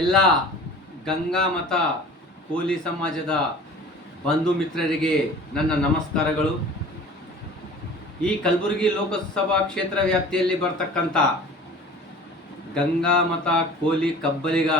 ಎಲ್ಲ ಗಂಗಾಮತ ಕೋಲಿ ಸಮಾಜದ ಬಂಧು ಮಿತ್ರರಿಗೆ ನನ್ನ ನಮಸ್ಕಾರಗಳು. ಈ ಕಲಬುರಗಿ ಲೋಕಸಭಾ ಕ್ಷೇತ್ರ ವ್ಯಾಪ್ತಿಯಲ್ಲಿ ಬರ್ತಕ್ಕಂಥ ಗಂಗಾಮತ ಕೋಲಿ ಕಬ್ಬಲಿಗ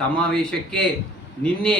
ಸಮಾವೇಶಕ್ಕೆ ನಿನ್ನೆ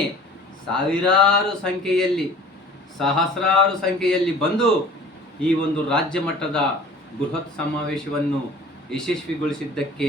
ಸಾವಿರಾರು ಸಂಖ್ಯೆಯಲ್ಲಿ ಸಹಸ್ರಾರು ಸಂಖ್ಯೆಯಲ್ಲಿ ಬಂದು ಈ ಒಂದು ರಾಜ್ಯ ಮಟ್ಟದ ಬೃಹತ್ ಸಮಾವೇಶವನ್ನು ಯಶಸ್ವಿಗೊಳಿಸಿದ್ದಕ್ಕೆ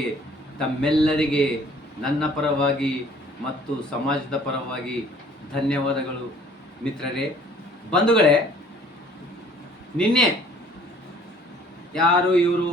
ತಮ್ಮೆಲ್ಲರಿಗೆ ನನ್ನ ಪರವಾಗಿ ಮತ್ತು ಸಮಾಜದ ಪರವಾಗಿ ಧನ್ಯವಾದಗಳು. ಮಿತ್ರರೇ, ಬಂಧುಗಳೇ, ನಿನ್ನೆ ಯಾರು ಇವರು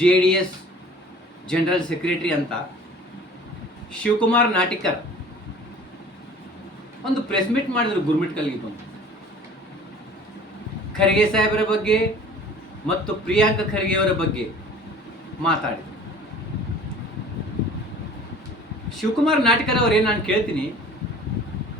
JDS ಜನರಲ್ ಸೆಕ್ರೆಟರಿ ಅಂತ ಶಿವಕುಮಾರ್ ನಾಟಿಕರ್ ಒಂದು ಪ್ರೆಸ್ ಮೀಟ್ ಮಾಡಿದ್ರು ಗುರ್ಮಿಟ್ಕಲ್ಗೆ ಬಂದು. ಖರ್ಗೆ ಸಾಹೇಬರ ಬಗ್ಗೆ ಮತ್ತು ಪ್ರಿಯಾಂಕ ಖರ್ಗೆ ಅವರ ಬಗ್ಗೆ ಮಾತಾಡಿದರು. ಶಿವಕುಮಾರ್ ನಾಟಿಕರ್ ಅವರೇ, ನಾನು ಕೇಳ್ತೀನಿ,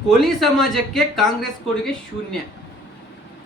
ಕೋಲಿ ಸಮಾಜಕ್ಕೆ ಕಾಂಗ್ರೆಸ್ ಕೊಡುಗೆ ಶೂನ್ಯ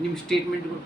ನಿಮ್ಮ ಸ್ಟೇಟ್ಮೆಂಟ್ಗಳು.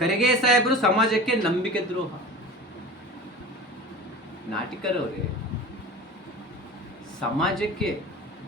ಖರ್ಗೆ ಸಾಹೇಬರು ಸಮಾಜಕ್ಕೆ ನಂಬಿಕೆ ದ್ರೋಹ. ನಾಟಿಕರ್ ಅವರೇ, ಸಮಾಜಕ್ಕೆ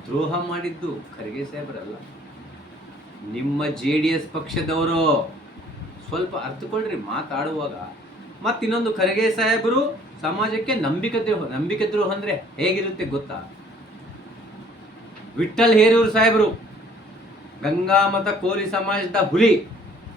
ದ್ರೋಹ ಮಾಡಿದ್ದು ಖರ್ಗೆ ಸಾಹೇಬರಲ್ಲ, ನಿಮ್ಮ JDS ಪಕ್ಷದವರು. ಸ್ವಲ್ಪ ಅರ್ಥಕೊಳ್ರಿ ಮಾತಾಡುವಾಗ. ಮತ್ತಿನ್ನೊಂದು, ಖರ್ಗೆ ಸಾಹೇಬರು ಸಮಾಜಕ್ಕೆ ನಂಬಿಕೆ ದ್ರೋಹ ಅಂದ್ರೆ ಹೇಗಿರುತ್ತೆ ಗೊತ್ತಾ? ವಿಠ್ಠಲ್ ಹೇರೂರು ಸಾಹೇಬರು ಗಂಗಾಮತ ಕೋಲಿ ಸಮಾಜದ ಹುಲಿ,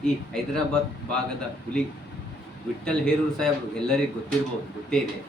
ಈ ಹೈದರಾಬಾದ್ ಭಾಗದ ಹುಲಿ ವಿಠ್ಠಲ್ ಹೇರೂರು ಸಾಹೇಬರು ಎಲ್ಲರಿಗೂ ಗೊತ್ತಿರಬಹುದು, ಗೊತ್ತೇ ಇದೆ.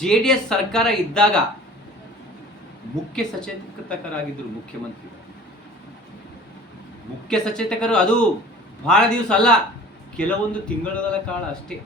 JDS ಸರ್ಕಾರ ಇದ್ದಾಗ ಮುಖ್ಯ ಸಚೇತಕರಾಗಿದ್ದರು ಮುಖ್ಯಮಂತ್ರಿಗಳು. ಮುಖ್ಯ ಸಚೇತಕರು ಅದು ಬಹಳ ದಿವಸ ಅಲ್ಲ, ಕೆಲವೊಂದು ತಿಂಗಳ ಕಾಲ ಅಷ್ಟೇ.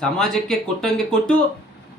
ಸಮಾಜಕ್ಕೆ ಕೊಟ್ಟಂಗೆ ಕೊಟ್ಟು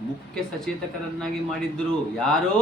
ಮುಖ್ಯ ಸಚೇತಕರನ್ನಾಗಿ ಮಾಡಿದ್ರು ಯಾರೋ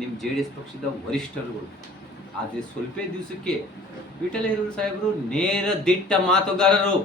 ನಿಮ್ಮ JDS ಪಕ್ಷದ ವರಿಷ್ಠರುಗಳು. ಆದರೆ ಸ್ವಲ್ಪ ದಿವಸಕ್ಕೆ ವಿಠ್ಠಲ್ ಹೇರೂರು ಸಾಹೇಬರು ನೇರ ದಿಟ್ಟ ಮಾತುಗಾರರು.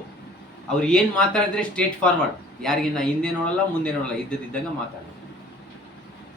ಅವ್ರು ಏನು ಮಾತಾಡಿದ್ರೆ ಸ್ಟ್ರೇಟ್ ಫಾರ್ವರ್ಡ್, ಯಾರಿಗೆ ನಾ ಹಿಂದೆ ನೋಡಲ್ಲ ಮುಂದೆ ನೋಡಲ್ಲ, ಇದ್ದದ್ದಂಗೆ ಮಾತಾಡೋದು.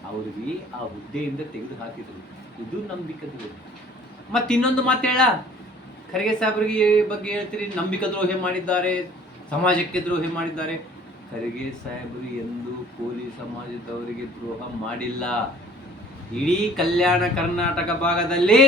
ಅವ್ರಿಗೆ ಆ ಹುದ್ದೆಯಿಂದ ತೆಗೆದು ಹಾಕಿದ್ರು. ಇದು ನಂಬಿಕೆ ದ್ರೋಹ. ಮತ್ತಿನ್ನೊಂದು ಮಾತು ಹೇಳ, ಖರ್ಗೆ ಸಾಹೇಬರಿಗೆ ಬಗ್ಗೆ ಹೇಳ್ತೀರಿ ನಂಬಿಕೆ ದ್ರೋಹ ಮಾಡಿದ್ದಾರೆ, ಸಮಾಜಕ್ಕೆ ದ್ರೋಹ ಮಾಡಿದ್ದಾರೆ. ಖರ್ಗೆ ಸಾಹೇಬರು ಎಂದು ಕೋಲಿ ಸಮಾಜದವರಿಗೆ ದ್ರೋಹ ಮಾಡಿಲ್ಲ. ಇಡೀ ಕಲ್ಯಾಣ ಕರ್ನಾಟಕ ಭಾಗದಲ್ಲಿ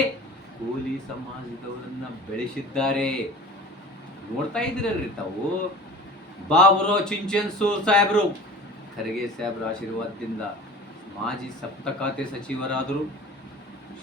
ಕೋಲಿ ಸಮಾಜದವರನ್ನ ಬೆಳೆಸಿದ್ದಾರೆ. ನೋಡ್ತಾ ಇದ್ದೀರಲ್ರಿ ತಾವು. ಬಾಬುರಾವ್ ಚಿಂಚನ್ಸೂರ್ ಸಾಹೇಬರು ಖರ್ಗೆ ಸಾಹೇಬರ ಆಶೀರ್ವಾದದಿಂದ ಮಾಜಿ ಸಪ್ತ ಖಾತೆ ಸಚಿವರಾದರು,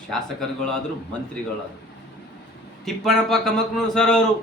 ಶಾಸಕರುಗಳಾದರು, ಮಂತ್ರಿಗಳಾದರು. ತಿಪ್ಪಣಪ್ಪ ಕಮಕ್ನೂರ್ ಸರ್ ಅವರು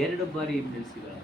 2 ಬಾರಿ MLCಗಳಾದರು.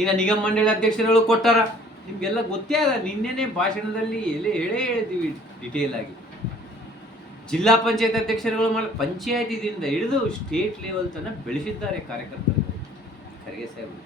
ಇನ್ನು ನಿಗಮ ಮಂಡಳಿ ಅಧ್ಯಕ್ಷರುಗಳು ಕೊಟ್ಟಾರ, ನಿಮ್ಗೆಲ್ಲ ಗೊತ್ತೇ ಅದ. ನಿನ್ನೆನೆ ಭಾಷಣದಲ್ಲಿ ಹೇಳೇ ಹೇಳಿದ್ದೀವಿ ಡಿಟೇಲ್ ಆಗಿ. ಜಿಲ್ಲಾ ಪಂಚಾಯತ್ ಅಧ್ಯಕ್ಷರುಗಳು ಮಾಡಿ ಪಂಚಾಯತಿದಿಂದ ಹಿಡಿದು ಸ್ಟೇಟ್ ಲೆವೆಲ್ ತನಕ ಬೆಳೆಸಿದ್ದಾರೆ ಕಾರ್ಯಕರ್ತರು. ಖರ್ಗೆ ಸಾಹೇಬರು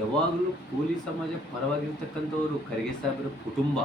ಯಾವಾಗಲೂ ಕೋಲಿ ಸಮಾಜ ಪರವಾಗಿರ್ತಕ್ಕಂಥವ್ರು. ಖರ್ಗೆ ಸಾಹೇಬರ ಕುಟುಂಬ.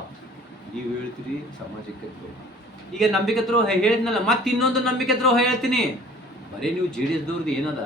ನೀವು ಹೇಳ್ತೀರಿ ಸಮಾಜಕ್ಕೆ ದ್ರೋಹ. ಈಗ ನಂಬಿಕೆ ದ್ರೋಹ ಹೇಳಿದ್ನಲ್ಲ, ಮತ್ತಿನ್ನೊಂದು ನಂಬಿಕೆ ದ್ರೋಹ ಹೇಳ್ತೀನಿ. ಬರೀ ನೀವು JDS ದವ್ರದ್ದು ಏನದ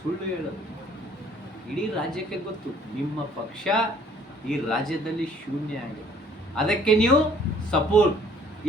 ಸುಳ್ಳು ಹೇಳೋದು ಇಡೀ ರಾಜ್ಯಕ್ಕೆ ಗೊತ್ತು. ನಿಮ್ಮ ಪಕ್ಷ ಈ ರಾಜ್ಯದಲ್ಲಿ ಶೂನ್ಯ ಆಗಿದೆ. ಅದಕ್ಕೆ ನೀವು ಸಪೋರ್ಟ್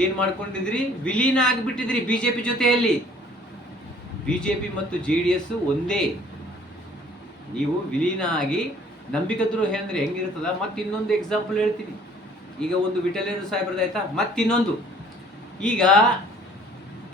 ಏನು ಮಾಡ್ಕೊಂಡಿದ್ರಿ, ವಿಲೀನ ಆಗಿಬಿಟ್ಟಿದ್ರಿ BJP ಜೊತೆಯಲ್ಲಿ. BJP ಮತ್ತು JDS ಒಂದೇ. ನೀವು ವಿಲೀನ ಆಗಿ ನಂಬಿಕೆ ದ್ರೋಹ ಅಂದರೆ ಹೆಂಗಿರ್ತದ. ಮತ್ತಿನ್ನೊಂದು ಎಕ್ಸಾಂಪಲ್ ಹೇಳ್ತೀನಿ. ಈಗ ಒಂದು ವಿಠ್ಠಲ್ ಹೇರೂರು ಸಾಹೇಬ್ರದ್ದಾಯ್ತಾ, ಮತ್ತಿನ್ನೊಂದು, ಈಗ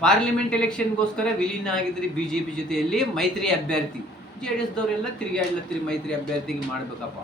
ಪಾರ್ಲಿಮೆಂಟ್ ಎಲೆಕ್ಷನ್ಗೋಸ್ಕರ ವಿಲೀನ ಆಗಿದ್ರಿ BJP ಜೊತೆಯಲ್ಲಿ ಮೈತ್ರಿ ಅಭ್ಯರ್ಥಿ. JDS ದವರೆಲ್ಲ ತಿರುಗಾಡ್ಲತ್ತೀರಿ ಮೈತ್ರಿ ಅಭ್ಯರ್ಥಿಗೆ ಮಾಡಬೇಕಪ್ಪ.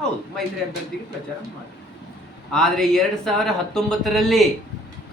ಹೌದು, ಮೈತ್ರಿ ಅಭ್ಯರ್ಥಿಗೆ ಪ್ರಚಾರ ಮಾಡಿ. ಆದರೆ 2019ರಲ್ಲಿ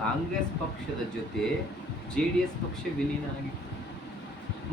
ಕಾಂಗ್ರೆಸ್ ಪಕ್ಷದ ಜೊತೆ JDS ಪಕ್ಷ ವಿಲೀನ ಆಗಿತ್ತು.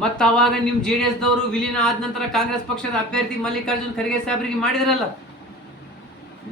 ಮತ್ತು ಅವಾಗ ನಿಮ್ಮ JDS ದವರು ವಿಲೀನ ಆದ ನಂತರ ಕಾಂಗ್ರೆಸ್ ಪಕ್ಷದ ಅಭ್ಯರ್ಥಿ ಮಲ್ಲಿಕಾರ್ಜುನ್ ಖರ್ಗೆ ಸಾಹೇಬರಿಗೆ ಮಾಡಿದ್ರಲ್ಲ.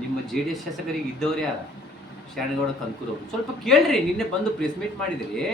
ನಿಮ್ಮ JDS ಶಾಸಕರಿಗೆ ಇದ್ದವರೇ ಯಾರ? ಶರಣಗೌಡ ಕಂಕೂರ್ ಅವರು. ಸ್ವಲ್ಪ ಕೇಳ್ರಿ, ನಿನ್ನೆ ಬಂದು ಪ್ರೆಸ್ ಮೀಟ್ ಮಾಡಿದರೆ.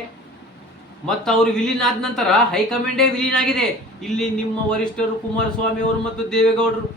ಮತ್ತು ಅವರು ವಿಲೀನ ಆದ ನಂತರ ಹೈಕಮಾಂಡೇ ವಿಲೀನ ಆಗಿದೆ. ಇಲ್ಲಿ ನಿಮ್ಮ ವರಿಷ್ಠರು ಕುಮಾರಸ್ವಾಮಿ ಅವರು ಮತ್ತು ದೇವೇಗೌಡರು,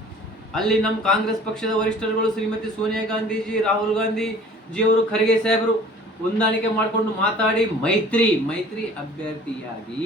ಅಲ್ಲಿ ನಮ್ಮ ಕಾಂಗ್ರೆಸ್ ಪಕ್ಷದ ವರಿಷ್ಠರುಗಳು ಶ್ರೀಮತಿ ಸೋನಿಯಾ ಗಾಂಧೀಜಿ, ರಾಹುಲ್ ಗಾಂಧಿ ಜಿ ಅವರು, ಖರ್ಗೆ ಸಾಹೇಬರು ಹೊಂದಾಣಿಕೆ ಮಾಡಿಕೊಂಡು ಮಾತಾಡಿ ಮೈತ್ರಿ ಅಭ್ಯರ್ಥಿಯಾಗಿ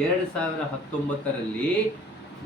2019ರಲ್ಲಿ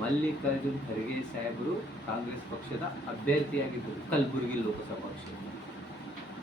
ಮಲ್ಲಿಕಾರ್ಜುನ್ ಖರ್ಗೆ ಸಾಹೇಬರು ಕಾಂಗ್ರೆಸ್ ಪಕ್ಷದ ಅಭ್ಯರ್ಥಿಯಾಗಿದ್ದರು ಕಲಬುರಗಿ ಲೋಕಸಭಾ ಕ್ಷೇತ್ರ.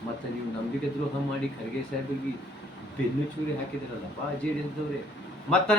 ಮತ್ತು ನೀವು ನಂಬಿಕೆ ದ್ರೋಹ ಮಾಡಿ ಖರ್ಗೆ ಸಾಹೇಬರಿಗೆ ಬೆನ್ನು ಚೂರಿ ಹಾಕಿದಿರಲ್ಲಪ್ಪ JDS ದವರೇ. ಮತ್ತು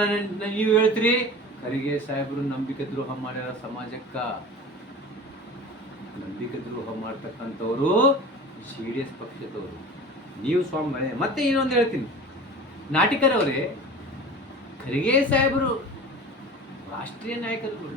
ನೀವು ಹೇಳ್ತೀರಿ ಖರ್ಗೆ ಸಾಹೇಬರು ನಂಬಿಕೆ ದ್ರೋಹ ಮಾಡ್ಯಾರ ಸಮಾಜಕ್ಕ. ನಂಬಿಕೆ ದ್ರೋಹ ಮಾಡ್ತಕ್ಕಂಥವರು JDS ಪಕ್ಷದವರು. ನೀವು ಸ್ವಾಮಿಗಳೇ. ಮತ್ತೆ ಇನ್ನೊಂದು ಹೇಳ್ತೀನಿ, ನಾಟಿಕರವರೇ, ಖರ್ಗೆ ಸಾಹೇಬರು ರಾಷ್ಟ್ರೀಯ ನಾಯಕರು.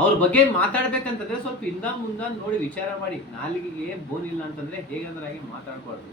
ಅವ್ರ ಬಗ್ಗೆ ಮಾತಾಡ್ಬೇಕಂತಂದ್ರೆ ಸ್ವಲ್ಪ ಹಿಂದ ಮುಂದ ನೋಡಿ ವಿಚಾರ ಮಾಡಿ. ನಾಲಿಗೆಗೆ ಬೋನಿಲ್ಲ ಅಂತಂದ್ರೆ ಹೇಗಂದ್ರೆ ಹಾಗೆ ಮಾತಾಡ್ಬಾರ್ದು,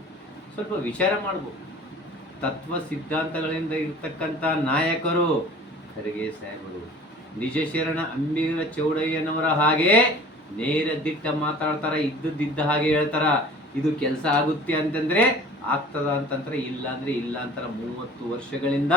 ಸ್ವಲ್ಪ ವಿಚಾರ ಮಾಡ್ಬೋದು. ತತ್ವ ಸಿದ್ಧಾಂತಗಳಿಂದ ಇರ್ತಕ್ಕಂಥ ನಾಯಕರು ಖರ್ಗೆ ಸಾಹೇಬರು. ನಿಜ ಶರಣ ಅಂಬಿಗರ ಚೌಡಯ್ಯನವರ ಹಾಗೆ ನೇರ ದಿಟ್ಟ ಮಾತಾಡ್ತಾರ, ಇದ್ದದ್ದಿದ್ದ ಹಾಗೆ ಹೇಳ್ತಾರ. ಇದು ಕೆಲಸ ಆಗುತ್ತೆ ಅಂತಂದ್ರೆ ಆಗ್ತದ ಅಂತಂದ್ರೆ ಇಲ್ಲ ಅಂದ್ರೆ ಇಲ್ಲ ಅಂತಾರ. 30 ವರ್ಷಗಳಿಂದ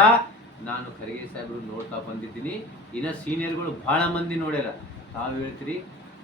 ನಾನು ಖರ್ಗೆ ಸಾಹೇಬರು ನೋಡ್ತಾ ಬಂದಿದ್ದೀನಿ. ಇನ್ನು ಸೀನಿಯರ್ಗಳು ಬಹಳ ಮಂದಿ ನೋಡ್ಯಾರ. ತಾವು ಹೇಳ್ತೀರಿ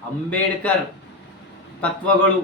ಅಂಬೇಡ್ಕರ್ ತತ್ವಗಳು,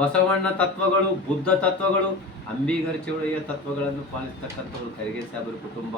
ಬಸವಣ್ಣ ತತ್ವಗಳು, ಬುದ್ಧ ತತ್ವಗಳು, ಅಂಬಿಗರ ಚೌಡಯ್ಯ ತತ್ವಗಳನ್ನು ಪಾಲಿಸ್ತಕ್ಕಂಥವ್ರು ಖರ್ಗೆ ಸಾಹೇಬರ ಕುಟುಂಬ.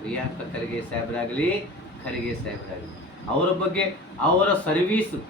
ಪ್ರಿಯಾಂಕ ಖರ್ಗೆ ಸಾಹೇಬರಾಗಲಿ, ಖರ್ಗೆ ಸಾಹೇಬರಾಗಲಿ, ಅವರ ಬಗ್ಗೆ ಅವರ ಸರ್ವೀಸು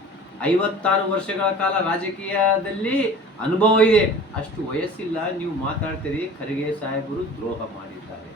56 ವರ್ಷಗಳ ಕಾಲ ರಾಜಕೀಯದಲ್ಲಿ ಅನುಭವ ಇದೆ. ಅಷ್ಟು ವಯಸ್ಸಿಲ್ಲ, ನೀವು ಮಾತಾಡ್ತೀರಿ ಖರ್ಗೆ ಸಾಹೇಬರು ದ್ರೋಹ ಮಾಡಿದ್ದಾರೆ.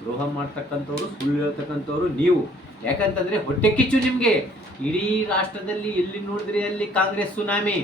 ದ್ರೋಹ ಮಾಡ್ತಕ್ಕಂಥವ್ರು, ಸುಳ್ಳು ಹೇಳ್ತಕ್ಕಂಥವ್ರು ನೀವು. ಯಾಕಂತಂದ್ರೆ ಹೊಟ್ಟೆ ಕಿಚ್ಚು ನಿಮ್ಗೆ. ಇಡೀ ರಾಷ್ಟ್ರದಲ್ಲಿ ಎಲ್ಲಿ ನೋಡಿದ್ರಿ ಅಲ್ಲಿ ಕಾಂಗ್ರೆಸ್ ಸುನಾಮಿ.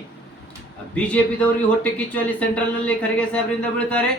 ಬಿಜೆಪಿದವ್ರಿಗೆ ಹೊಟ್ಟೆ ಕಿಚ್ಚು, ಅಲ್ಲಿ ಸೆಂಟ್ರಲ್ ನಲ್ಲಿ ಖರ್ಗೆ ಸಾಹೇಬರಿಂದ ಬೀಳ್ತಾರೆ.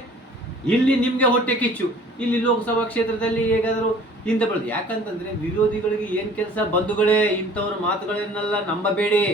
ಇಲ್ಲಿ ನಿಮ್ಗೆ ಹೊಟ್ಟೆ ಕಿಚ್ಚು, ಇಲ್ಲಿ ಲೋಕಸಭಾ ಕ್ಷೇತ್ರದಲ್ಲಿ ಹೇಗಾದರೂ ಹಿಂದೆ ಬೀಳುದು. ಯಾಕಂತಂದ್ರೆ ವಿರೋಧಿಗಳಿಗೆ ಏನ್ ಕೆಲಸ? ಬಂಧುಗಳೇ, ಇಂಥವ್ರ ಮಾತುಗಳನ್ನೆಲ್ಲ ನಂಬಬೇಡಿ.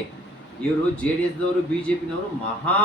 ಇವರು JDS ದವರು, ಬಿಜೆಪಿನವರು ಮಹಾ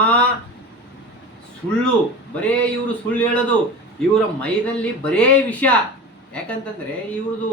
ಸುಳ್ಳು, ಬರೇ ಇವರು ಸುಳ್ಳು ಹೇಳೋದು. ಇವರ ಮೈದಲ್ಲಿ ಬರೇ ವಿಷ. ಯಾಕಂತಂದ್ರೆ ಇವ್ರದ್ದು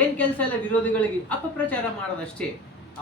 ಏನ್ ಕೆಲಸ ಇಲ್ಲ, ವಿರೋಧಿಗಳಿಗೆ ಅಪಪ್ರಚಾರ ಮಾಡೋದಷ್ಟೇ.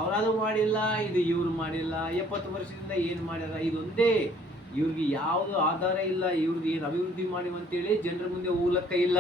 ಅವರದು ಮಾಡಿಲ್ಲ, ಇದು ಇವ್ರು ಮಾಡಿಲ್ಲ, 70 ವರ್ಷದಿಂದ ಏನ್ ಮಾಡ್ಯಾರ ಇದೊಂದೇ. ಇವ್ರಿಗೆ ಯಾವುದು ಆಧಾರ ಇಲ್ಲ, ಇವ್ರದ್ದು ಏನು ಅಭಿವೃದ್ಧಿ ಮಾಡಿವಂತೇಳಿ ಜನರ ಮುಂದೆ ಹೋಗ್ಲಕ್ಕ ಇಲ್ಲ.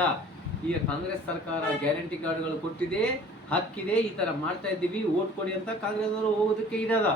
ಈಗ ಕಾಂಗ್ರೆಸ್ ಸರ್ಕಾರ ಗ್ಯಾರಂಟಿ ಕಾರ್ಡ್ಗಳು ಕೊಟ್ಟಿದೆ, ಹಕ್ಕಿದೆ, ಈ ತರ ಮಾಡ್ತಾ ಇದ್ದೀವಿ, ಓಟ್ ಕೊಡಿ ಅಂತ ಕಾಂಗ್ರೆಸ್ ಅವರು ಹೋಗೋದಕ್ಕೆ ಇರದ.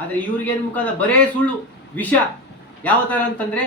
ಆದ್ರೆ ಇವ್ರಿಗೇನು ಮುಖದ ಬರೇ ಸುಳ್ಳು, ವಿಷ. ಯಾವ ತರ ಅಂತಂದ್ರೆ,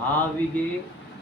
ಹಾವಿಗೆ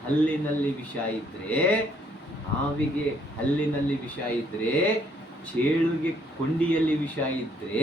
ಹಲ್ಲಿನಲ್ಲಿ ವಿಷ ಇದ್ರೆ, ಹಾವಿಗೆ ಹಲ್ಲಿನಲ್ಲಿ ವಿಷ ಇದ್ರೆ, ಚೇಳುಗೆ ಕೊಂಡಿಯಲ್ಲಿ ವಿಷ ಇದ್ರೆ,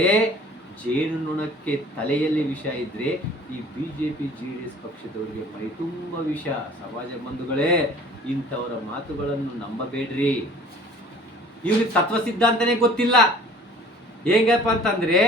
ಜೇನು ನೊಣಕ್ಕೆ ತಲೆಯಲ್ಲಿ ವಿಷ ಇದ್ರೆ, ಈ ಬಿಜೆಪಿ JDS ಪಕ್ಷದವರಿಗೆ ಮೈ ತುಂಬ ವಿಷ. ಸಮಾಜ ಬಂಧುಗಳೇ, ಇಂಥವರ ಮಾತುಗಳನ್ನು ನಂಬಬೇಡ್ರಿ. ಇವ್ರಿಗೆ ತತ್ವ ಸಿದ್ಧಾಂತನೇ ಗೊತ್ತಿಲ್ಲ. ಹೇಗಪ್ಪ ಅಂತಂದ್ರೆ,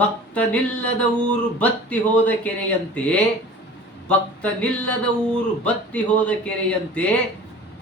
ಭಕ್ತನಿಲ್ಲದ ಊರು ಬತ್ತಿ ಹೋದ ಕೆರೆಯಂತೆ, ಭಕ್ತನಿಲ್ಲದ ಊರು ಬತ್ತಿ ಹೋದ ಕೆರೆಯಂತೆ,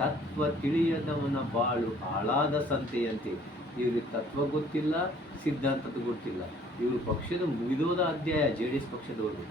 ತತ್ವ ತಿಳಿಯದವನ ಬಾಳು ಹಾಳಾದ ಸಂತೆಯಂತೆ. ಇವ್ರಿಗೆ ತತ್ವ ಗೊತ್ತಿಲ್ಲ, ಸಿದ್ಧಾಂತದ ಗೊತ್ತಿಲ್ಲ. ಇವರು ಪಕ್ಷದ ಮುಗಿದೋದ ಅಧ್ಯಾಯ. JDS ಪಕ್ಷದವರು.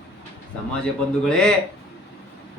ಸಮಾಜ ಬಂಧುಗಳೇ,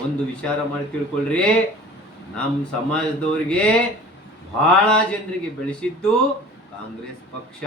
ಒಂದು ವಿಚಾರ ಮಾಡಿ ತಿಳ್ಕೊಳ್ರಿ. ನಮ್ಮ ಸಮಾಜದವರಿಗೆ ಬಹಳ ಜನರಿಗೆ ಬೆಳೆಸಿದ್ದು ಕಾಂಗ್ರೆಸ್ ಪಕ್ಷ,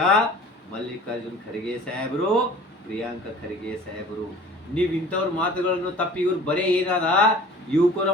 ಮಲ್ಲಿಕಾರ್ಜುನ್ ಖರ್ಗೆ ಸಾಹೇಬರು, ಪ್ರಿಯಾಂಕ ಖರ್ಗೆ ಸಾಹೇಬರು. ನೀವು ಇಂಥವ್ರ ಮಾತುಗಳನ್ನು ತಪ್ಪಿ ಇವ್ರು ಬರೇ ಏನಾದ ಯುವಕರ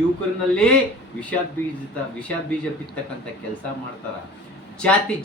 ಯುವಕರಿನಲ್ಲಿ ವಿಷ ಬೀಜ ಬಿತ್ತಕ್ಕಂಥ ಕೆಲಸ ಮಾಡ್ತಾರ.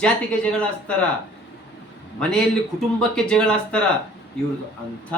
ಜಾತಿಗೆ ಜಗಳ ಹಚ್ತಾರ, ಮನೆಯಲ್ಲಿ ಕುಟುಂಬಕ್ಕೆ ಜಗಳ ಹಚ್ತಾರ. ಇವ್ರದ್ದು ಅಂಥ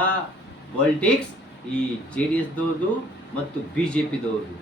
ಪಾಲಿಟಿಕ್ಸ್ ಈ JDS ದವ್ರದ್ದು ಮತ್ತು ಬಿಜೆಪಿದವ್ರದ್ದು.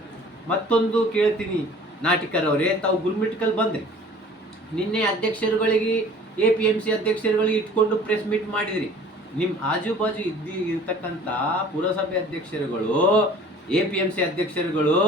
ಮತ್ತೊಂದು ಕೇಳ್ತೀನಿ, ನಾಟಿಕರವರೇ, ತಾವು ಗುರುಮಿಟ್ಕಲ್ ಬಂದ್ರಿ. ನಿನ್ನೆ ಅಧ್ಯಕ್ಷರುಗಳಿಗೆ, APMC ಅಧ್ಯಕ್ಷರುಗಳಿಗೆ ಇಟ್ಕೊಂಡು ಪ್ರೆಸ್ ಮೀಟ್ ಮಾಡಿದ್ರಿ. ನಿಮ್ಮ ಆಜು ಬಾಜು ಇರ್ತಕ್ಕಂಥ ಪುರಸಭೆ ಅಧ್ಯಕ್ಷರುಗಳು, APMC ಅಧ್ಯಕ್ಷರುಗಳು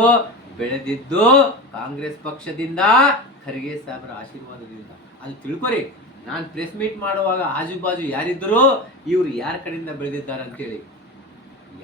ಬೆಳೆದಿದ್ದು ಕಾಂಗ್ರೆಸ್ ಪಕ್ಷದಿಂದ, ಖರ್ಗೆ ಸಾಹೇಬರ ಆಶೀರ್ವಾದದಿಂದ. ಅಲ್ಲಿ ತಿಳ್ಕೊರಿ, ನಾನು ಪ್ರೆಸ್ ಮೀಟ್ ಮಾಡುವಾಗ ಆಜು ಬಾಜು ಯಾರಿದ್ದರೂ ಇವ್ರು ಯಾರ ಕಡೆಯಿಂದ ಬೆಳೆದಿದ್ದಾರೆ ಅಂತೇಳಿ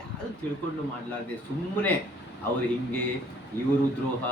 ಯಾರು ತಿಳ್ಕೊಂಡು ಮಾಡಲಾರ್ದೆ ಸುಮ್ಮನೆ ಅವ್ರು ಹಿಂಗೆ ಇವರು ದ್ರೋಹ.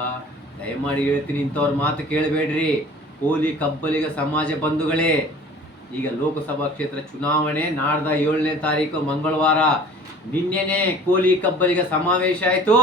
ದಯಮಾಡಿ ಹೇಳ್ತೀನಿ, ಇಂಥವ್ರ ಮಾತು ಕೇಳಬೇಡ್ರಿ. ಕೋಲಿ ಕಬ್ಬಲಿಗ ಸಮಾಜ ಬಂಧುಗಳೇ, ಈಗ ಲೋಕಸಭಾ ಕ್ಷೇತ್ರ ಚುನಾವಣೆ ನಾಡ್ದ 7ನೇ ತಾರೀಕು ಮಂಗಳವಾರ. ನಿನ್ನೆನೆ ಕೋಲಿ ಕಬ್ಬಲಿಗ ಸಮಾವೇಶ ಆಯಿತು.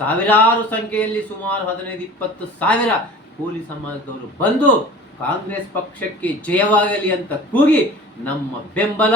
ಸಾವಿರಾರು ಸಂಖ್ಯೆಯಲ್ಲಿ, ಸುಮಾರು 15-20 ಸಾವಿರ ಕೋಲಿ ಸಮಾಜದವರು ಬಂದು ಕಾಂಗ್ರೆಸ್ ಪಕ್ಷಕ್ಕೆ ಜಯವಾಗಲಿ ಅಂತ ಕೂಗಿ ನಮ್ಮ ಬೆಂಬಲ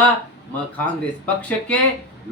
ಕಾಂಗ್ರೆಸ್ ಪಕ್ಷಕ್ಕೆ,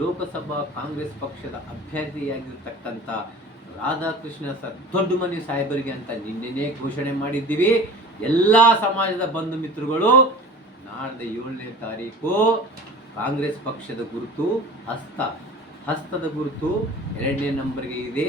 ಲೋಕಸಭಾ ಕಾಂಗ್ರೆಸ್ ಪಕ್ಷದ ಅಭ್ಯರ್ಥಿಯಾಗಿರ್ತಕ್ಕಂಥ ರಾಧಾಕೃಷ್ಣ ಸರ್ ದೊಡ್ಡಮನಿ ಸಾಹೇಬರಿಗೆ ಅಂತ ನಿನ್ನೆನೇ ಘೋಷಣೆ ಮಾಡಿದ್ದೀವಿ. ಎಲ್ಲ ಸಮಾಜದ ಬಂಧು ಮಿತ್ರಗಳು, ನಾಡ್ದ 7ನೇ ತಾರೀಕು ಕಾಂಗ್ರೆಸ್ ಪಕ್ಷದ ಗುರುತು ಹಸ್ತದ ಗುರುತು 2ನೇ ನಂಬರ್ಗೆ ಇದೆ.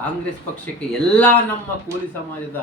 ಕಾಂಗ್ರೆಸ್ ಪಕ್ಷಕ್ಕೆ ಎಲ್ಲ ನಮ್ಮ ಕೋಲಿ ಸಮಾಜದ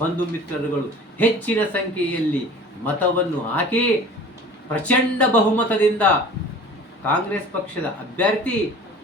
ಬಂಧು ಮಿತ್ರರುಗಳು ಹೆಚ್ಚಿನ ಸಂಖ್ಯೆಯಲ್ಲಿ ಮತವನ್ನು ಹಾಕಿ ಪ್ರಚಂಡ ಬಹುಮತದಿಂದ ಕಾಂಗ್ರೆಸ್ ಪಕ್ಷದ ಅಭ್ಯರ್ಥಿ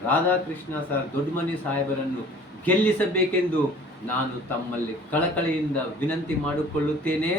ರಾಧಾಕೃಷ್ಣ ಸರ್ ದೊಡ್ಡಮನಿ ಸಾಹೇಬರನ್ನು ಗೆಲ್ಲಿಸಬೇಕೆಂದು ನಾನು ತಮ್ಮಲ್ಲಿ ಕಳಕಳಿಯಿಂದ ವಿನಂತಿ ಮಾಡಿಕೊಳ್ಳುತ್ತೇನೆ.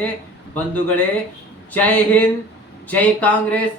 ಬಂಧುಗಳೇ, ಜೈ ಹಿಂದ್, ಜೈ ಕಾಂಗ್ರೆಸ್,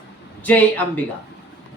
ಜೈ ಅಂಬಿಗ.